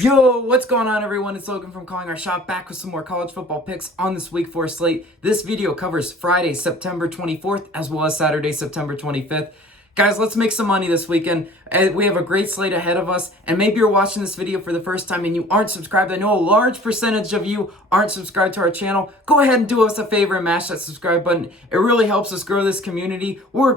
Yo, what's going on everyone? It's Logan from Calling Our Shot, back with some more college football picks on this week 4 slate. This video covers Friday, September 24th, as well as Saturday, September 25th. Guys, let's make some money this weekend. We have a great slate ahead of us, and maybe you're watching this video for the first time and you aren't subscribed. I know a large percentage of you aren't subscribed to our channel. Go ahead and do us a favor and mash that subscribe button. It really helps us grow this community. We're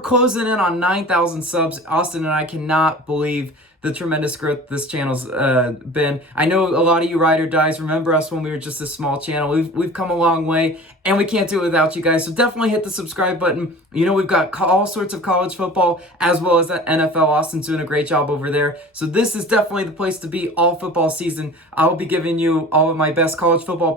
closing in on 9,000 subs. Austin and I cannot believe the tremendous growth this channel's been. I know a lot of you ride or dies remember us when we were just a small channel. We've come a long way, and we can't do it without you guys. So definitely hit the subscribe button. You know, we've got all sorts of college football as well as NFL. Austin's doing a great job over there. So this is definitely the place to be all football season. I'll be giving you all of my best college football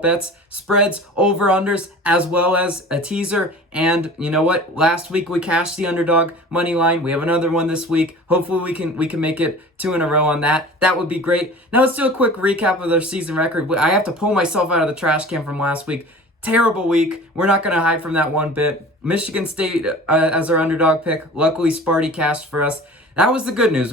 bets, spreads, over-unders, as well as a teaser. And you know what? Last week we cashed the underdog money line. We have another one this week. Hopefully we can make it 2 in a row on that. That would be great. Now let's do a quick recap of their season record. I have to pull myself out of the trash can from last week. Terrible week. We're not going to hide from that one bit. Michigan State as our underdog pick. Luckily, Sparty cashed for us. That was the good news.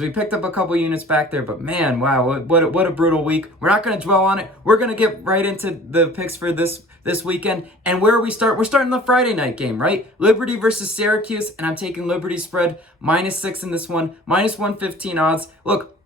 We picked up a couple units back there, but man, wow, what a brutal week. We're not going to dwell on it. We're going to get right into the picks for this weekend. And where we start? We're starting the Friday night game, right? Liberty versus Syracuse, and I'm taking Liberty spread -6 in this one, -115 odds. Look,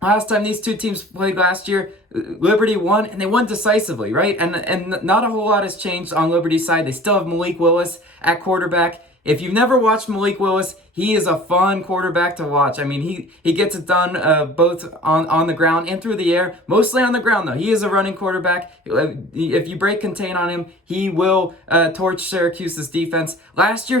last time these two teams played last year, Liberty won, and they won decisively, right? And not a whole lot has changed on Liberty's side. They still have Malik Willis at quarterback. If you've never watched Malik Willis, he is a fun quarterback to watch. I mean, he gets it done both on the ground and through the air. Mostly on the ground, though. He is a running quarterback. If you break contain on him, he will torch Syracuse's defense. Last year,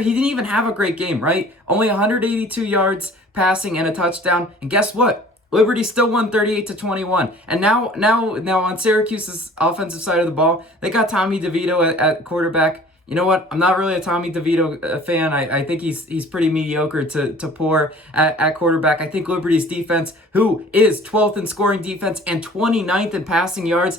he didn't even have a great game, right? Only 182 yards passing and a touchdown. And guess what? Liberty still won 38-21. And now on Syracuse's offensive side of the ball, they got Tommy DeVito at quarterback. You know what? I'm not really a Tommy DeVito fan. I think he's pretty mediocre to poor at quarterback. I think Liberty's defense, who is 12th in scoring defense and 29th in passing yards,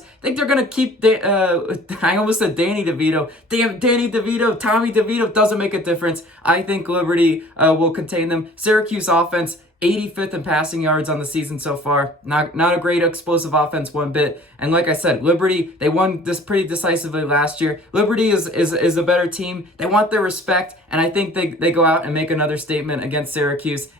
I think they're going to keep, I almost said Danny DeVito. Damn, Danny DeVito, Tommy DeVito, doesn't make a difference. I think Liberty will contain them. Syracuse offense, 85th in passing yards on the season so far. Not a great explosive offense one bit. And like I said, Liberty, they won this pretty decisively last year. Liberty is a better team. They want their respect, and I think they go out and make another statement against Syracuse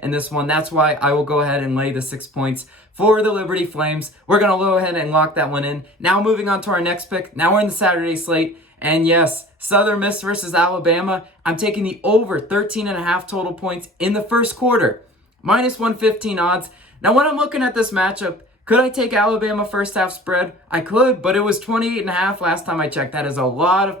in this one. That's why I will go ahead and lay the 6 points for the Liberty Flames. We're going to go ahead and lock that one in. Now moving on to our next pick. Now we're in the Saturday slate. And yes, Southern Miss versus Alabama. I'm taking the over 13.5 total points in the first quarter. -115 odds. Now, when I'm looking at this matchup, could I take Alabama first half spread? I could, but it was 28.5 last time I checked. That is a lot of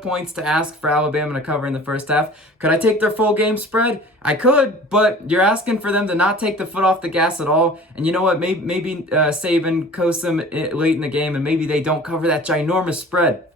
points to ask for Alabama to cover in the first half. Could I take their full game spread? I could, but you're asking for them to not take the foot off the gas at all. And you know what? Maybe Saban coasts them late in the game, and maybe they don't cover that ginormous spread.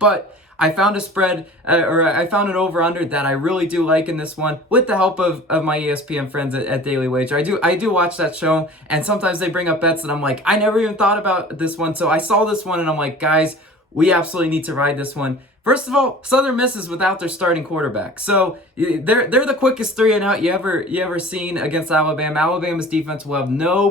But I found a spread, I found an over-under that I really do like in this one, with the help of my ESPN friends at Daily Wager. I do watch that show, and sometimes they bring up bets that I'm like, I never even thought about this one. So I saw this one, and I'm like, guys, we absolutely need to ride this one. First of all, Southern Miss is without their starting quarterback. So they're the quickest 3 and out you ever seen against Alabama. Alabama's defense will have no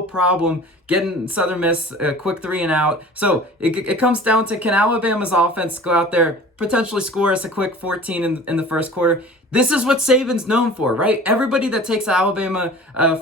problem getting Southern Miss a quick 3 and out. So it comes down to, can Alabama's offense go out there, potentially score us a quick 14 in the first quarter? This is what Saban's known for, right? Everybody that takes Alabama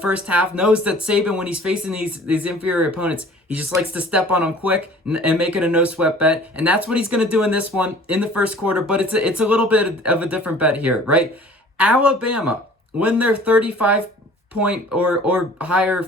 first half knows that Saban, when he's facing these inferior opponents, he just likes to step on them quick and make it a no-sweat bet. And that's what he's going to do in this one in the first quarter. But it's a little bit of a different bet here, right? Alabama, when they're 35-point or higher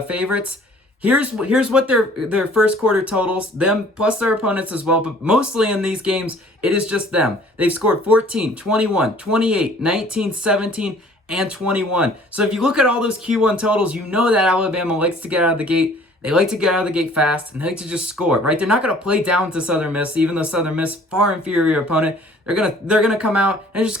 favorites, here's what their first quarter totals, them plus their opponents as well, but mostly in these games, it is just them. They've scored 14, 21, 28, 19, 17, and 21. So if you look at all those Q1 totals, you know that Alabama likes to get out of the gate. They like to get out of the gate fast, and they like to just score, right? They're not going to play down to Southern Miss, even though Southern Miss, far inferior opponent. They're gonna come out and just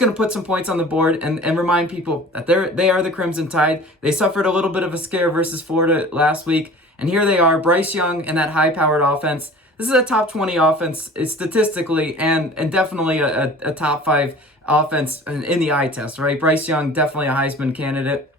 gonna put some points on the board and remind people that they are the Crimson Tide. They suffered a little bit of a scare versus Florida last week, and here they are, Bryce Young and that high-powered offense. This is a top 20 offense statistically, and definitely a top 5 offense in the eye test, right? Bryce Young, definitely a Heisman candidate.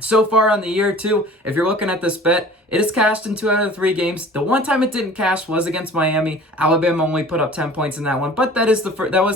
So far on the year, too, if you're looking at this bet, it has cashed in 2 out of the 3 games. The one time it didn't cash was against Miami. Alabama only put up 10 points in that one, but that was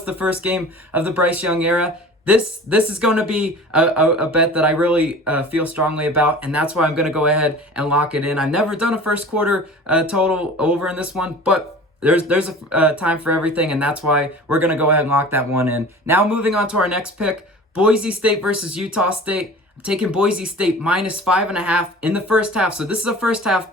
the first game of the Bryce Young era. This is going to be a bet that I really feel strongly about, and that's why I'm going to go ahead and lock it in. I've never done a first quarter total over in this one, but there's a time for everything, and that's why we're going to go ahead and lock that one in. Now moving on to our next pick, Boise State versus Utah State. I'm taking Boise State minus 5.5 in the first half. So this is a first half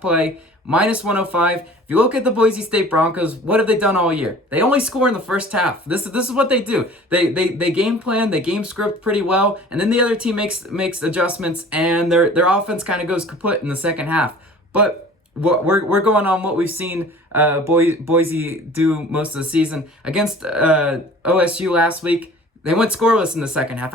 play, minus 105. If you look at the Boise State Broncos, what have they done all year? They only score in the first half. This is what they do. They game plan, they game script pretty well, and then the other team makes adjustments, and their offense kind of goes kaput in the second half. But we're going on what we've seen Boise do most of the season against OSU last week. They went scoreless in the second half.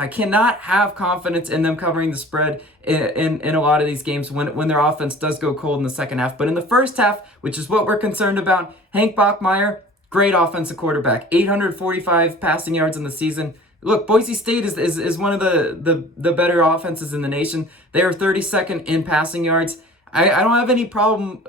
I cannot have confidence in them covering the spread in a lot of these games when their offense does go cold in the second half. But in the first half, which is what we're concerned about, Hank Bachmeier, great offensive quarterback, 845 passing yards in the season. Look, Boise State is one of the better offenses in the nation. They are 32nd in passing yards. I don't have any problem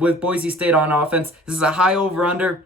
with Boise State on offense. This is a high over-under.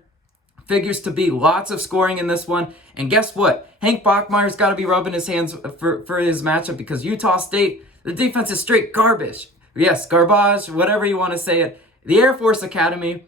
Figures to be lots of scoring in this one. And guess what? Hank Bachmeier's got to be rubbing his hands for his matchup, because Utah State, the defense is straight garbage. Yes, garbage, whatever you want to say it. The Air Force Academy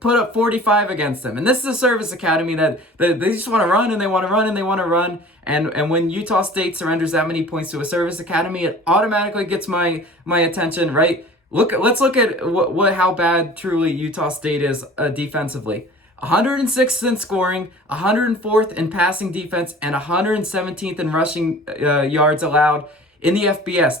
put up 45 against them. And this is a service academy that they just want to run, and they want to run, and they want to run. And when Utah State surrenders that many points to a service academy, it automatically gets my attention, right? Let's look at how bad truly Utah State is defensively. 106th in scoring, 104th in passing defense, and 117th in rushing yards allowed in the FBS.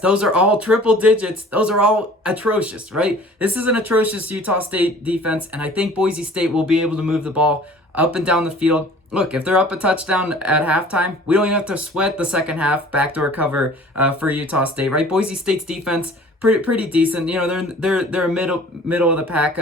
Those are all triple digits. Those are all atrocious, right? This is an atrocious Utah State defense, and I think Boise State will be able to move the ball up and down the field. Look, if they're up a touchdown at halftime, we don't even have to sweat the second half backdoor cover for Utah State, right? Boise State's defense, pretty decent. You know, they're a middle of the pack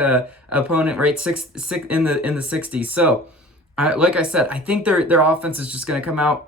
opponent, right? Six in the 60s. So, like I said, I think their offense is just going to come out.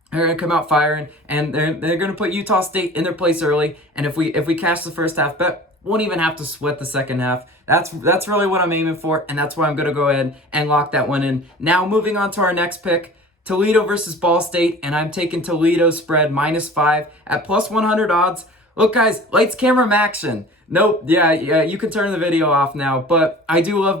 They're going to come out firing, and they're going to put Utah State in their place early. And if we cash the first half bet, won't even have to sweat the second half. That's really what I'm aiming for, and that's why I'm going to go ahead and lock that one in. Now, moving on to our next pick, Toledo versus Ball State, and I'm taking Toledo spread -5 at plus 100 odds. Look, guys, lights, camera, action. Nope, yeah, you can turn the video off now, but I do love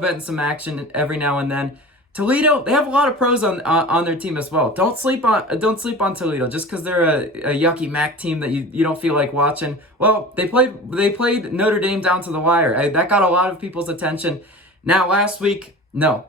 betting some action every now and then. Toledo, they have a lot of pros on their team as well. Don't sleep on Toledo just because they're a yucky MAC team that you don't feel like watching. Well, they played Notre Dame down to the wire. That got a lot of people's attention. Now, last week, no,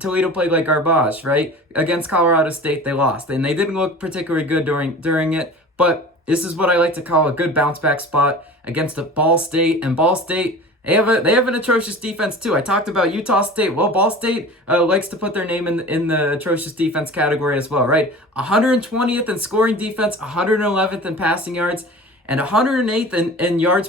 Toledo played like garbage, right? Against Colorado State, they lost, and they didn't look particularly good during it. But this is what I like to call a good bounce back spot against the Ball State, and Ball State, they have an atrocious defense too. I talked about Utah State. Well, Ball State likes to put their name in the atrocious defense category as well, right? 120th in scoring defense, 111th in passing yards, and 108th in yards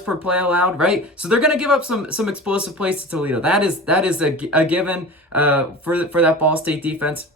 per play allowed, right? So they're going to give up some explosive plays to Toledo. That is a given for that Ball State defense.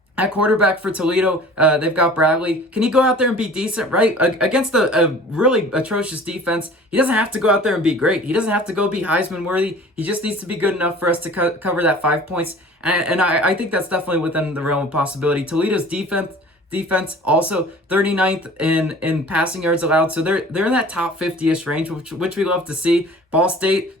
At quarterback for Toledo, they've got Bradley. Can he go out there and be decent, right? Against a really atrocious defense, he doesn't have to go out there and be great. He doesn't have to go be Heisman worthy. He just needs to be good enough for us to cover that 5 points. And I think that's definitely within the realm of possibility. Toledo's defense also 39th in passing yards allowed. So they're in that top 50-ish range, which we love to see. Ball State,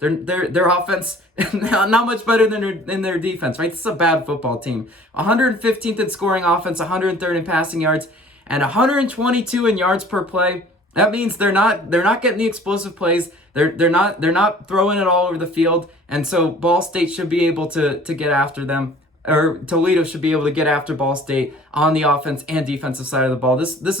their offense not much better than their defense, right? This is a bad football team. 115th in scoring offense, 103rd in passing yards, and 122 in yards per play. That means they're not getting the explosive plays. They're not throwing it all over the field, and so Ball State should be able to get after them. Or Toledo should be able to get after Ball State on the offense and defensive side of the ball. This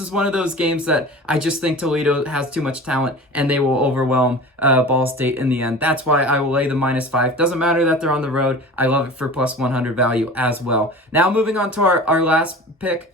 is one of those games that I just think Toledo has too much talent, and they will overwhelm Ball State in the end. That's why I will lay the -5. Doesn't matter that they're on the road. I love it for plus 100 value as well. Now moving on to our last pick.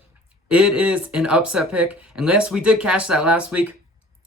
It is an upset pick. And yes, we did cash that last week.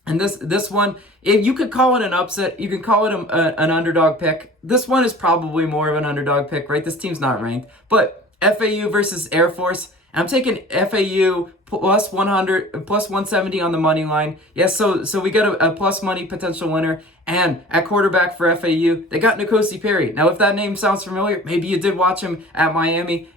And this one, if you could call it an upset, you can call it an underdog pick. This one is probably more of an underdog pick, right? This team's not ranked. But FAU versus Air Force, And I'm taking FAU plus 100, plus 170 on the money line. Yes, so we get a plus money potential winner. And at quarterback for FAU, they got N'Kosi Perry. Now, if that name sounds familiar, maybe you did watch him at Miami.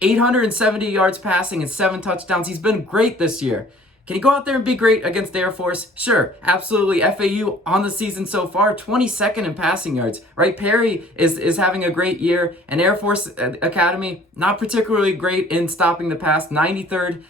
870 yards passing and 7 touchdowns. He's been great this year. Can he go out there and be great against the Air Force? Sure, absolutely. FAU on the season so far, 22nd in passing yards, right? Perry is having a great year, and Air Force Academy, not particularly great in stopping the pass, 93rd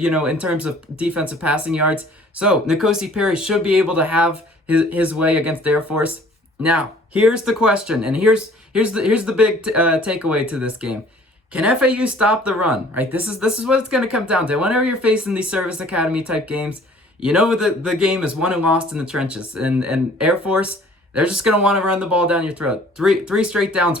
in terms of defensive passing yards. So N'Kosi Perry should be able to have his way against the Air Force. Now, here's the question, and here's the big takeaway to this game. Can FAU stop the run, right? This is what it's going to come down to. Whenever you're facing these service academy type games, you know the game is won and lost in the trenches. And Air Force, they're just going to want to run the ball down your throat. Three straight downs,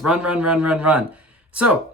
run. So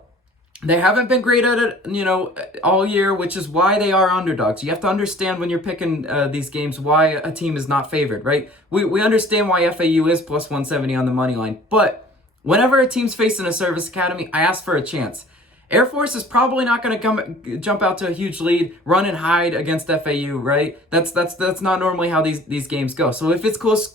they haven't been great at it, all year, which is why they are underdogs. You have to understand when you're picking these games why a team is not favored, right? We understand why FAU is plus 170 on the money line, but whenever a team's facing a service academy, I ask for a chance. Air Force is probably not going to jump out to a huge lead, run and hide against FAU, right? That's not normally how these games go. So if it's close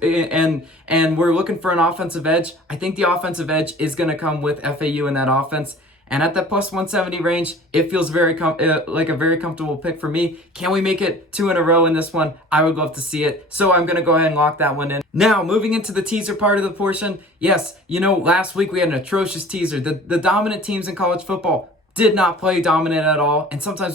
and we're looking for an offensive edge, I think the offensive edge is going to come with FAU in that offense. And at that plus 170 range, it feels like a very comfortable pick for me. Can we make it 2 in a row in this one? I would love to see it. So I'm going to go ahead and lock that one in. Now, moving into the teaser part of the portion. Yes, last week we had an atrocious teaser. The dominant teams in college football did not play dominant at all. And sometimes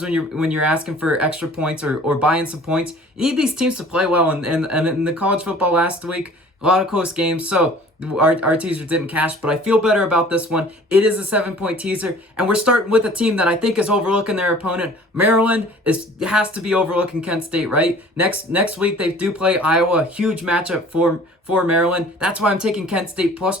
when you're asking for extra points or buying some points, you need these teams to play well. And in the college football last week, a lot of close games. So our teaser didn't cash, but I feel better about this one. It is a 7-point teaser, and we're starting with a team that I think is overlooking their opponent. Maryland has to be overlooking Kent State, right? Next week they do play Iowa, a huge matchup for Maryland. That's why I'm taking Kent State plus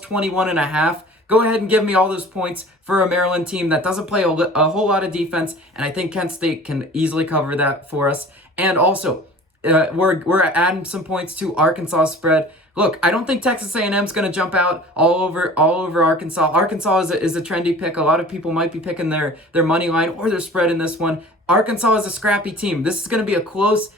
21.5. Go ahead and give me all those points for a Maryland team that doesn't play a whole lot of defense, and I think Kent State can easily cover that for us. And also, we're adding some points to Arkansas spread. Look, I don't think Texas A&M is going to jump out all over Arkansas. Arkansas is a trendy pick. A lot of people might be picking their money line or their spread in this one. Arkansas is a scrappy team. This is going to be a close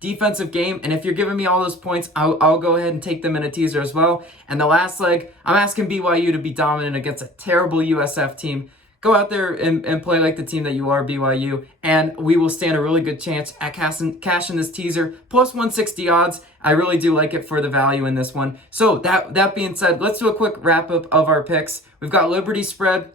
defensive game, and if you're giving me all those points, I'll go ahead and take them in a teaser as well. And the last leg, I'm asking BYU to be dominant against a terrible USF team. Go out there and play like the team that you are, BYU, and we will stand a really good chance at cashing this teaser. Plus 160 odds. I really do like it for the value in this one. So that being said, let's do a quick wrap-up of our picks. We've got Liberty spread,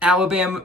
Alabama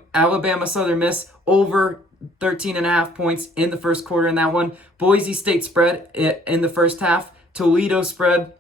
Southern Miss, over 13.5 points in the first quarter in that one. Boise State spread in the first half. Toledo spread,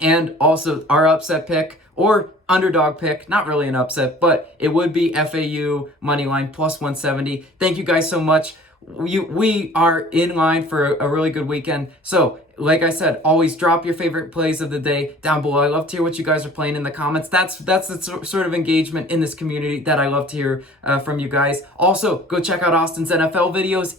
and also our upset pick, or underdog pick, not really an upset, but it would be FAU moneyline plus 170. Thank you guys so much. We are in line for a really good weekend. So, like I said, always drop your favorite plays of the day down below. I love to hear what you guys are playing in the comments. That's the sort of engagement in this community that I love to hear from you guys. Also, go check out Austin's NFL videos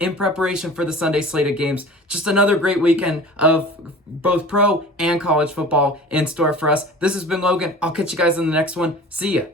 in preparation for the Sunday slate of games. Just another great weekend of both pro and college football in store for us. This has been Logan. I'll catch you guys in the next one. See ya.